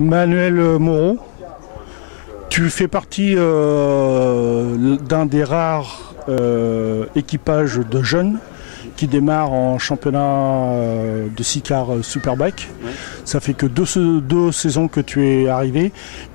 Manuel Moreau, tu fais partie d'un des rares équipages de jeunes qui démarrent en championnat de Sicar Superbike. Ouais. Ça fait que deux saisons que tu es arrivé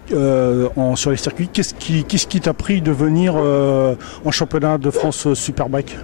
sur les circuits. Qu'est-ce qui t'a pris de venir en championnat de France Superbike ?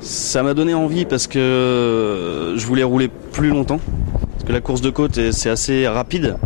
Ça m'a donné envie parce que je voulais rouler plus longtemps. Parce que la course de côte, c'est assez rapide.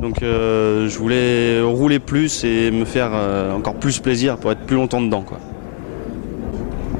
Donc je voulais rouler plus et me faire encore plus plaisir pour être plus longtemps dedans, quoi.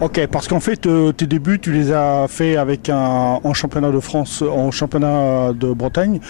Ok, parce qu'en fait, tes débuts, tu les as fait en championnat de France, en championnat de Bretagne.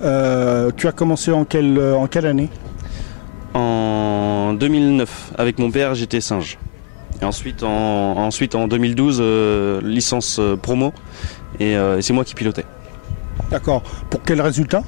Tu as commencé en quelle année ? En 2009, avec mon père, j'étais singe. Et ensuite en 2012, licence promo. Et c'est moi qui pilotais. D'accord. Pour quel résultat ?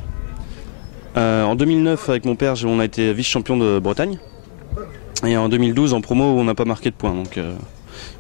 En 2009, avec mon père, on a été vice-champion de Bretagne. Et en 2012, en promo, on n'a pas marqué de points. Donc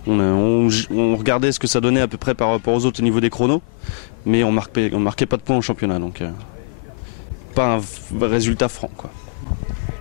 on regardait ce que ça donnait à peu près par rapport aux autres au niveau des chronos. Mais on marquait pas de points au championnat. Donc pas un résultat franc, quoi.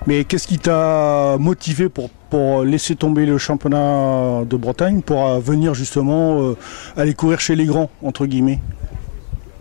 Mais qu'est-ce qui t'a motivé pour laisser tomber le championnat de Bretagne pour venir justement aller courir chez les grands, entre guillemets ?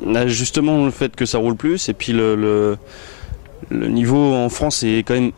Là, justement, le fait que ça roule plus et puis le niveau en France est quand même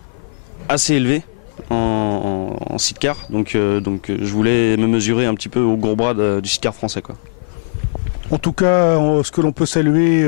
assez élevé en sidecar. Donc je voulais me mesurer un petit peu au gros bras du sidecar français, quoi. En tout cas, ce que l'on peut saluer,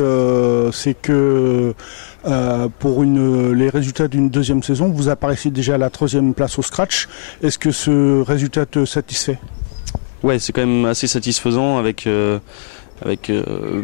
c'est que pour les résultats d'une deuxième saison, vous apparaissez déjà à la 3e place au scratch. Est-ce que ce résultat te satisfait ? Ouais, c'est quand même assez satisfaisant avec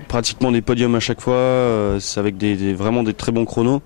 pratiquement des podiums à chaque fois, avec vraiment des très bons chronos.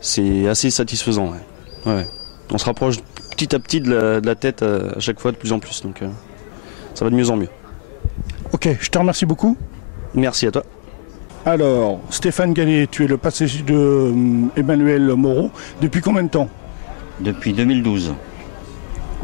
C'est assez satisfaisant. Ouais. Ouais. On se rapproche petit à petit de la tête à chaque fois de plus en plus. Donc ça va de mieux en mieux. Ok, je te remercie beaucoup. Merci à toi. Alors, Stéphane Gallet, tu es le passager de Emmanuel Moreau. Depuis combien de temps ? Depuis 2012.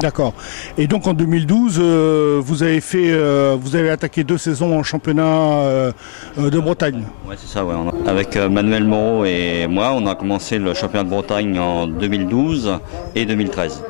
D'accord. Et donc en 2012, vous avez attaqué 2 saisons en championnat de Bretagne. Ouais, c'est ça, ouais. Avec Manuel Moreau et moi, on a commencé le championnat de Bretagne en 2012 et 2013.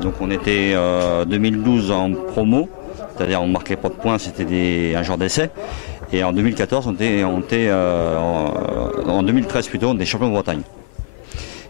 Donc on était 2012 en promo, c'est-à-dire on ne marquait pas de points, c'était un genre d'essai. Et en 2014, en 2013 plutôt, on était champion de Bretagne.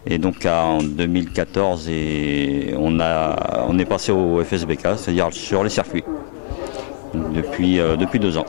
Et donc en 2014, on est passé au FSBK, c'est-à-dire sur les circuits, depuis 2 ans.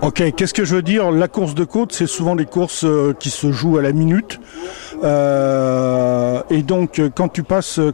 Ok, qu'est-ce que je veux dire ? La course de côte, c'est souvent des courses qui se jouent à la minute. Et donc, quand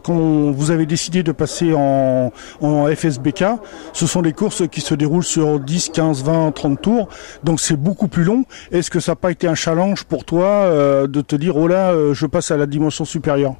vous avez décidé de passer en FSBK, ce sont des courses qui se déroulent sur 10, 15, 20, 30 tours. Donc, c'est beaucoup plus long. Est-ce que ça n'a pas été un challenge pour toi de te dire, oh là, je passe à la dimension supérieure ?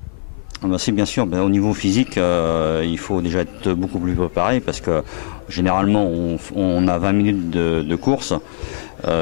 Si, bien sûr. Au niveau physique, il faut déjà être beaucoup plus préparé parce que généralement, on a 20 minutes de course,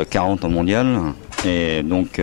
40 en mondial. Et donc,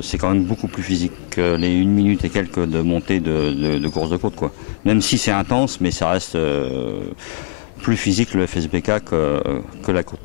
c'est quand même beaucoup plus physique que les 1 minute et quelques de montée de course de côte, quoi. Même si c'est intense, mais ça reste plus physique le FSBK que la côte.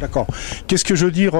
D'accord. Qu'est-ce que je veux dire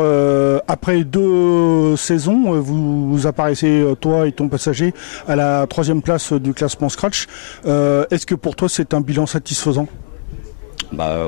après 2 saisons, vous apparaissez, toi et ton passager, à la 3e place du classement Scratch. Est-ce que pour toi c'est un bilan satisfaisant ?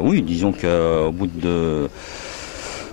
Oui, disons qu'au bout de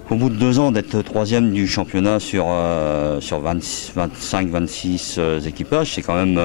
2 ans d'être 3e du championnat sur 25-26 équipages, c'est quand même,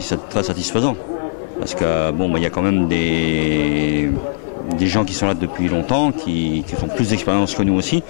c'est très satisfaisant. Parce que il y a quand même des gens qui sont là depuis longtemps, qui ont plus d'expérience que nous aussi.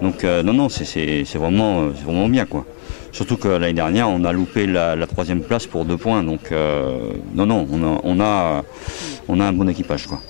Donc c'est vraiment bien, quoi. Surtout que l'année dernière, on a loupé la 3e place pour 2 points. Donc on a un bon équipage, quoi.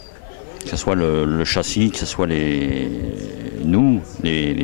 Que ce soit le châssis, que ce soit les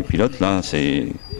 pilotes, là,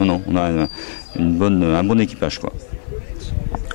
on a un bon équipage, quoi.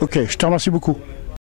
Ok, je te remercie beaucoup.